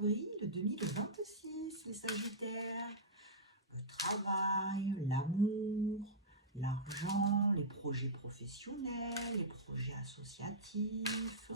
avril 2026, les Sagittaires. Le travail, l'amour, l'argent, les projets professionnels, les projets associatifs,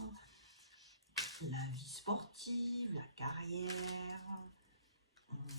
la vie sportive, la carrière,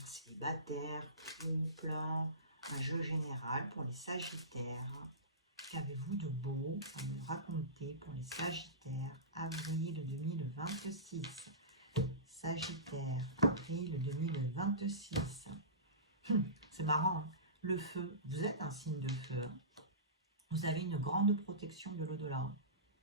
célibataire, couple, un jeu général pour les Sagittaires. Qu'avez-vous de beau à me raconter pour les Sagittaires, avril 2026? Sagittaire, avril 2026. C'est marrant, hein. Le feu, vous êtes un signe de feu. Vous avez une grande protection de l'au-delà.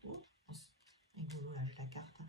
Oh, rigolo, là, j'ai la carte.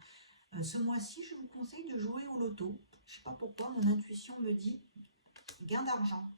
Ce mois-ci, je vous conseille de jouer au loto. Je ne sais pas pourquoi, mon intuition me dit gain d'argent.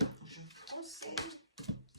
Je vous conseille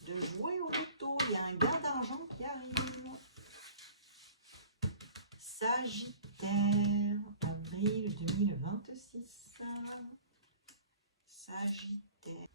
de jouer au loto. Il y a un gain d'argent qui arrive. Sagittaire, avril 2026. Sagittaire.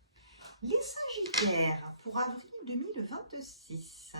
Les Sagittaires, pour avril 2026.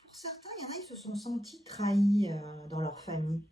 Pour certains, il y en a, ils se sont sentis trahis dans leur famille.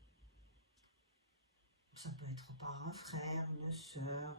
Ça peut être par un frère, une sœur,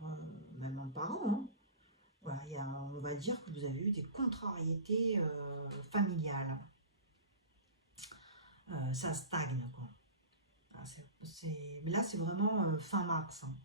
même un parent. Hein. Voilà, on va dire que vous avez eu des contrariétés familiales. Ça stagne, quoi. Mais là, c'est vraiment fin mars. Hein.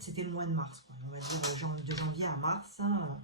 C'était le mois de mars, quoi. On va dire de janvier à mars. Hein,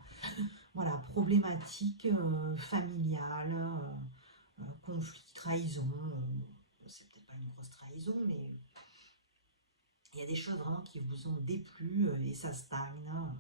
voilà, problématique familiale, conflit, trahison. C'est peut-être pas une grosse trahison, mais il y a des choses vraiment qui vous ont déplu et ça stagne. Hein.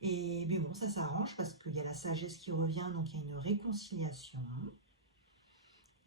Mais bon, ça s'arrange parce qu'il y a la sagesse qui revient, donc il y a une réconciliation.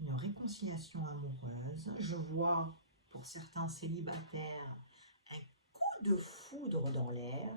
Une réconciliation amoureuse. Je vois, pour certains célibataires, un coup de foudre dans l'air.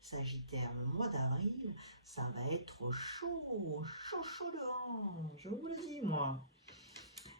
Sagittaire, le mois d'avril, ça va être chaud, chaud dehors, je vous le dis, moi.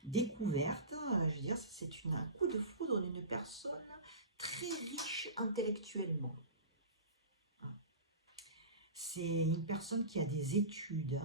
Découverte, je veux dire, c'est un coup de foudre d'une personne très riche intellectuellement. C'est une personne qui a des études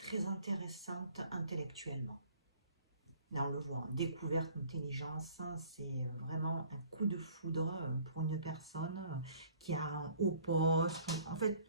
très intéressante intellectuellement. Là, on le voit, découverte, intelligence, c'est vraiment un coup de foudre pour une personne qui a un haut poste. En fait,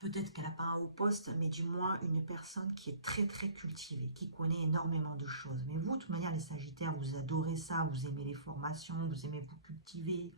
peut-être qu'elle n'a pas un haut poste, mais du moins une personne qui est très cultivée, qui connaît énormément de choses. Mais vous, de toute manière, les Sagittaires, vous adorez ça, vous aimez les formations, vous aimez vous cultiver.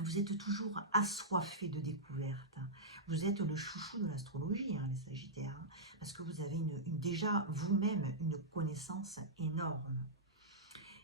Vous êtes toujours assoiffé de découvertes. Vous êtes le chouchou de l'astrologie, hein, les Sagittaires. Hein, parce que vous avez déjà vous-même une connaissance énorme.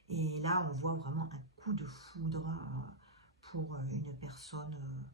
Et là, on voit vraiment un coup de foudre pour une personne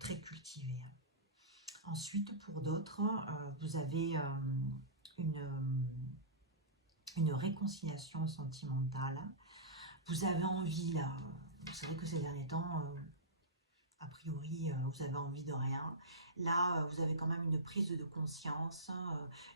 très cultivée. Ensuite, pour d'autres, vous avez une réconciliation sentimentale. Vous avez envie, là, c'est vrai que ces derniers temps... a priori, vous avez envie de rien. Là, vous avez quand même une prise de conscience.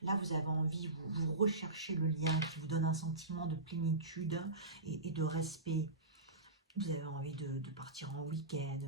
Là, vous avez envie, vous recherchez le lien qui vous donne un sentiment de plénitude et de respect. Vous avez envie de partir en week-end,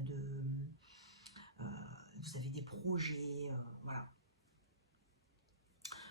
vous avez des projets, voilà.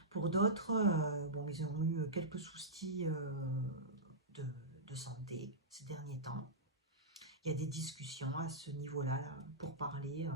Pour d'autres, bon, ils ont eu quelques soucis de santé ces derniers temps. Il y a des discussions à ce niveau-là pour parler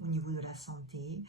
au niveau de la santé.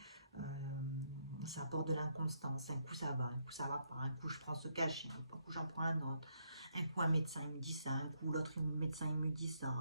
Ça apporte de l'inconstance. Un coup ça va pas. Un coup je prends ce cachet, un coup j'en prends un autre. Un coup un médecin il me dit ça, un coup l'autre médecin il me dit ça.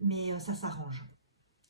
Mais ça s'arrange.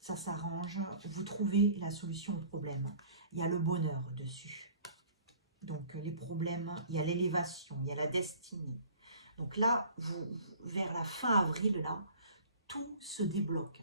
Ça s'arrange. Vous trouvez la solution au problème. Il y a le bonheur dessus. Donc les problèmes, il y a l'élévation, il y a la destinée. Donc là, vers la fin avril, là, tout se débloque.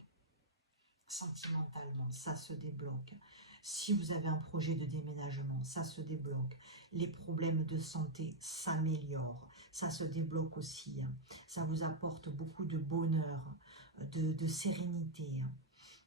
Sentimentalement, ça se débloque. Si vous avez un projet de déménagement, ça se débloque. Les problèmes de santé s'améliorent. Ça se débloque aussi. Ça vous apporte beaucoup de bonheur, de sérénité,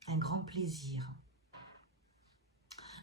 un grand plaisir.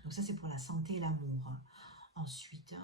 Donc ça, c'est pour la santé et l'amour. Ensuite,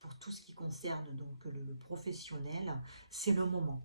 pour tout ce qui concerne donc le professionnel, c'est le moment.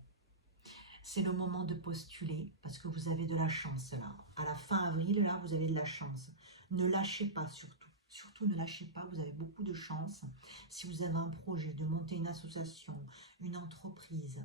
C'est le moment de postuler parce que vous avez de la chance là. À la fin avril, là, vous avez de la chance. Ne lâchez pas surtout. Surtout ne lâchez pas, vous avez beaucoup de chance. Si vous avez un projet de monter une association, une entreprise,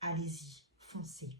allez-y, foncez.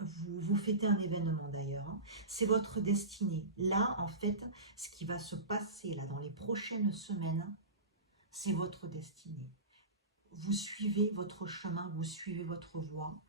Vous fêtez un événement d'ailleurs. Hein. C'est votre destinée. Là, en fait, ce qui va se passer là dans les prochaines semaines, c'est votre destinée. Vous suivez votre chemin, vous suivez votre voie.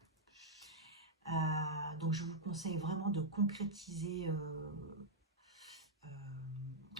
Donc, je vous conseille vraiment de concrétiser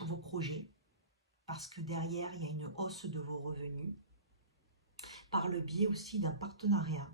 vos projets parce que derrière, il y a une hausse de vos revenus par le biais aussi d'un partenariat.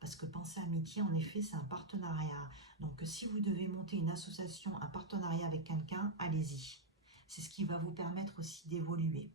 Parce que Pensée Amitié, en effet, c'est un partenariat. Donc, si vous devez monter une association, un partenariat avec quelqu'un, allez-y. C'est ce qui va vous permettre aussi d'évoluer.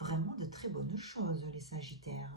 Vraiment de très bonnes choses, les Sagittaires.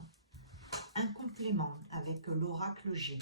Un complément avec l'oracle G.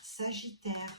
Sagittaire.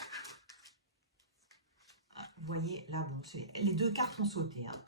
Vous voyez, là, bon, les deux cartes ont sauté. Hein.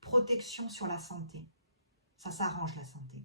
Protection sur la santé. Ça s'arrange, la santé.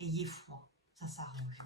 Ayez foi, ça s'arrange.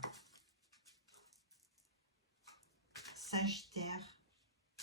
Sagittaire,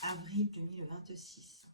avril 2026.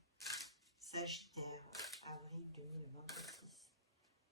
Sagittaire, avril 2026.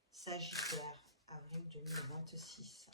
Sagittaire, avril 2026.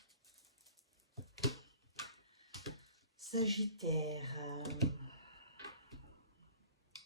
Sagittaire,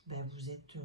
ben vous êtes...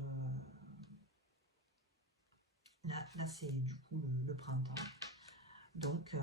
là c'est du coup le printemps. Donc,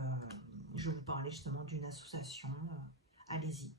je vais vous parler justement d'une association. Allez-y,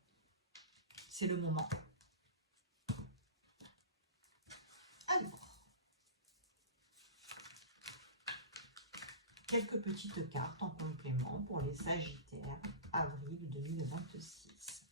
c'est le moment. Alors, quelques petites cartes en complément pour les Sagittaires, avril 2026.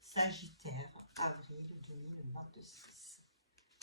Sagittaire, avril 2026.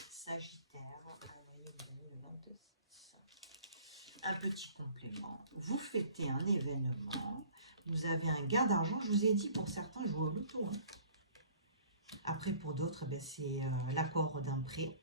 Sagittaire, avril 2026. Un petit complément. Vous fêtez un événement, vous avez un gain d'argent. Je vous ai dit, pour certains, jouez au loto. Hein. Après, pour d'autres, ben, c'est l'accord d'un prêt.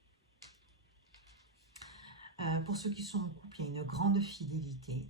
Pour ceux qui sont en couple, il y a une grande fidélité.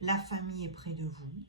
La famille est près de vous.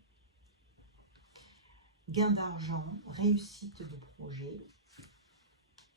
Gain d'argent, réussite de projet.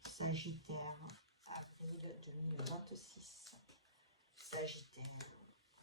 Sagittaire, avril 2026. Sagittaire,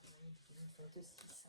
avril 2026.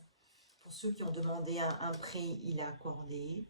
Pour ceux qui ont demandé un prêt, il est accordé.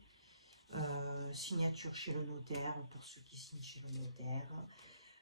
Signature chez le notaire, pour ceux qui signent chez le notaire.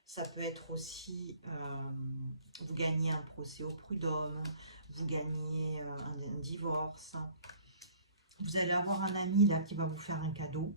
Ça peut être aussi, vous gagnez un procès au prud'homme, vous gagnez un divorce. Vous allez avoir un ami là qui va vous faire un cadeau.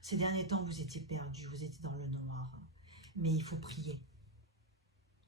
Ces derniers temps, vous étiez perdu, vous étiez dans le noir. Mais il faut prier.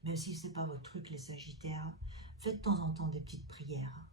Même si ce n'est pas votre truc, les Sagittaires, faites de temps en temps des petites prières.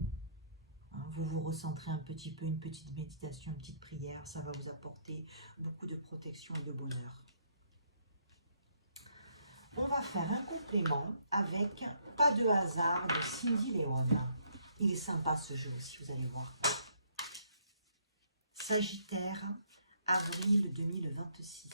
Vous vous recentrez un petit peu, une petite méditation, une petite prière. Ça va vous apporter beaucoup de protection et de bonheur. On va faire un complément avec Pas de hasard de Cindy Léon. Il est sympa ce jeu aussi, vous allez voir. Sagittaire, avril 2026.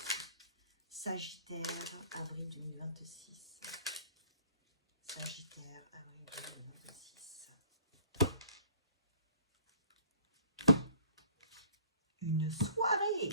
Sagittaire, avril 2026. Sagittaire, avril 2026. Une soirée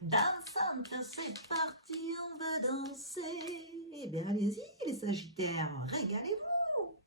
dansante, c'est parti, on va danser. Eh bien, allez-y, les Sagittaires, régalez-vous.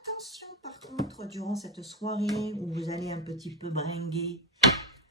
Attention, par contre, durant cette soirée où vous allez un petit peu bringuer,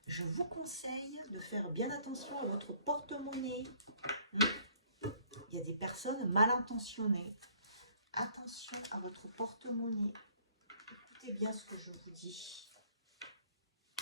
je vous conseille de faire bien attention à votre porte-monnaie. Il y a des personnes mal intentionnées. Attention à votre porte-monnaie. Écoutez bien ce que je vous dis.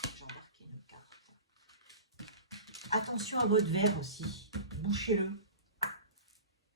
J'ai embarqué une carte. Attention à votre verre aussi. Bouchez-le.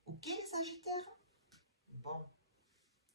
Ok, les Sagittaires? Bon.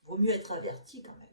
Vaut mieux être averti quand même.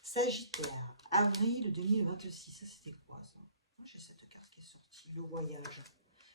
Sagittaire, avril 2026. Ça, c'était quoi, ça? J'ai cette carte qui est sortie. Le voyage.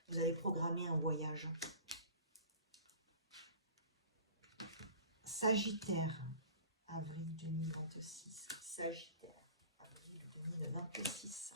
Vous allez programmer un voyage. Sagittaire, avril 2026. Sagittaire, avril 2026.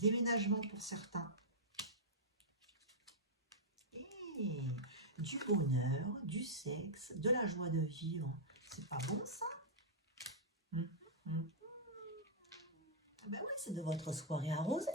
Déménagement pour certains. Et du bonheur, du sexe, de la joie de vivre. C'est pas bon ça? Ben oui, c'est de votre soirée arrosée.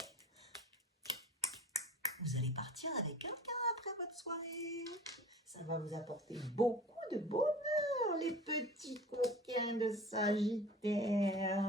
rencontrer quelqu'un après votre soirée. Ça va vous apporter beaucoup de bonheur, les petits coquins de Sagittaire.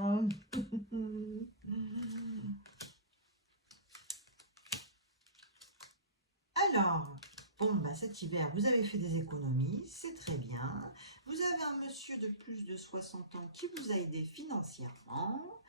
Alors, bon, bah cet hiver, vous avez fait des économies, c'est très bien. Vous avez un monsieur de plus de 60 ans qui vous a aidé financièrement.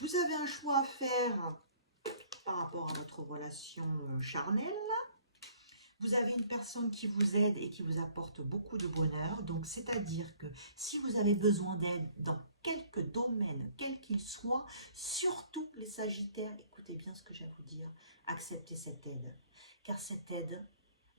Vous avez un choix à faire par rapport à votre relation charnelle. Vous avez une personne qui vous aide et qui vous apporte beaucoup de bonheur. Donc, c'est-à-dire que si vous avez besoin d'aide dans quelque domaine, quel qu'il soit, surtout les Sagittaires, écoutez bien ce que j'ai à vous dire, acceptez cette aide. Car cette aide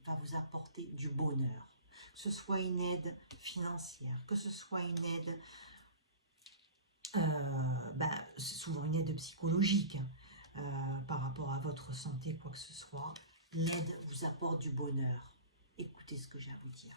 va vous apporter du bonheur. Que ce soit une aide financière, que ce soit une aide, c'est souvent une aide psychologique par rapport à votre santé, quoi que ce soit. L'aide vous apporte du bonheur. Écoutez ce que j'ai à vous dire.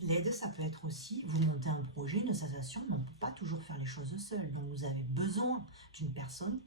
L'aide, ça peut être aussi, vous montez un projet, une association, mais on ne peut pas toujours faire les choses seul. Donc, vous avez besoin d'une personne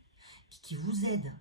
qui vous aide,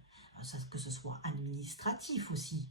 que ce soit administratif aussi.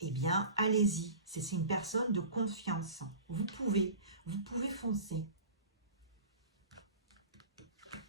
Eh bien, allez-y. C'est une personne de confiance. Vous pouvez foncer.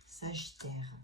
Sagittaire.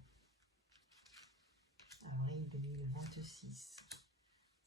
Avril 2026.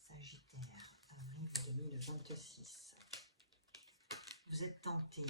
Sagittaire, avril 2026. Vous êtes tenté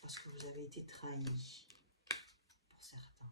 parce que vous avez été trahi pour certains.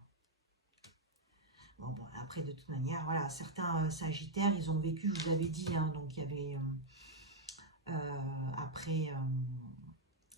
Bon, après, de toute manière, voilà, certains Sagittaires, ils ont vécu, je vous avais dit, hein, donc il y avait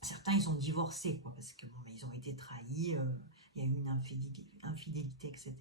certains, ils ont divorcé, quoi, parce que bon, ils ont été trahis, il y a eu une infidélité, etc.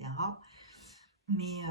Mais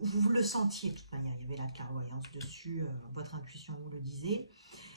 vous le sentiez de toute manière, il y avait la clairvoyance dessus, votre intuition vous le disait.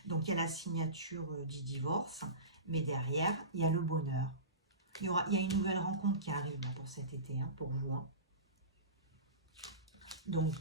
Donc il y a la signature du divorce, mais derrière, il y a le bonheur. Il y a une nouvelle rencontre qui arrive là, pour cet été, hein, pour juin. Donc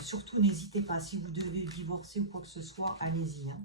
surtout n'hésitez pas, si vous devez divorcer ou quoi que ce soit, allez-y. Hein,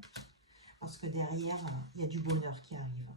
parce que derrière, il y a du bonheur qui arrive.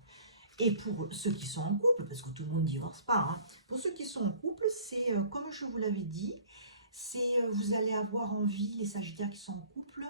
Et pour ceux qui sont en couple, parce que tout le monde ne divorce pas, hein, pour ceux qui sont en couple, c'est comme je vous l'avais dit, c'est vous allez avoir envie, les Sagittaires qui sont en couple,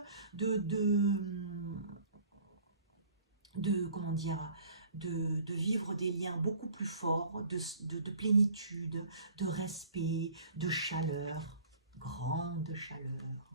comment dire, de vivre des liens beaucoup plus forts, de plénitude, de respect, de chaleur, grande chaleur.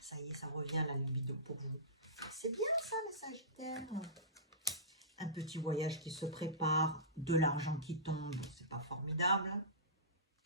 Ça y est, ça revient la libido pour vous. C'est bien ça, les Sagittaires. Un petit voyage qui se prépare, de l'argent qui tombe, c'est pas formidable.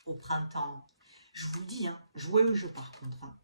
Au printemps, je vous le dis, hein, jouez le jeu par contre. Hein.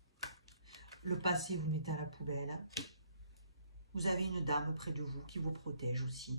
Le passé, vous mettez à la poubelle. Vous avez une dame près de vous qui vous protège aussi.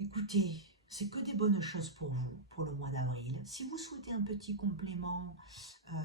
Écoutez, c'est que des bonnes choses pour vous, pour le mois d'avril. Si vous souhaitez un petit complément,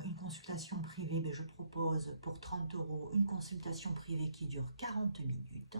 une consultation privée, ben je propose pour 30 € une consultation privée qui dure 40 minutes.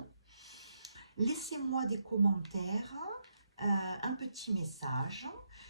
Laissez-moi des commentaires, un petit message.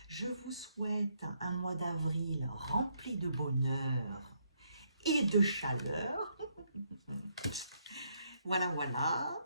Je vous souhaite un mois d'avril rempli de bonheur et de chaleur. Voilà, voilà.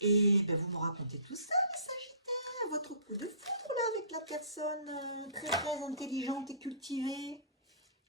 Et ben, vous me racontez tout ça, les Sagittaires, votre coup de foudre là avec la personne très très intelligente et cultivée.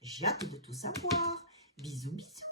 J'ai hâte de tout savoir. Bisous, bisous.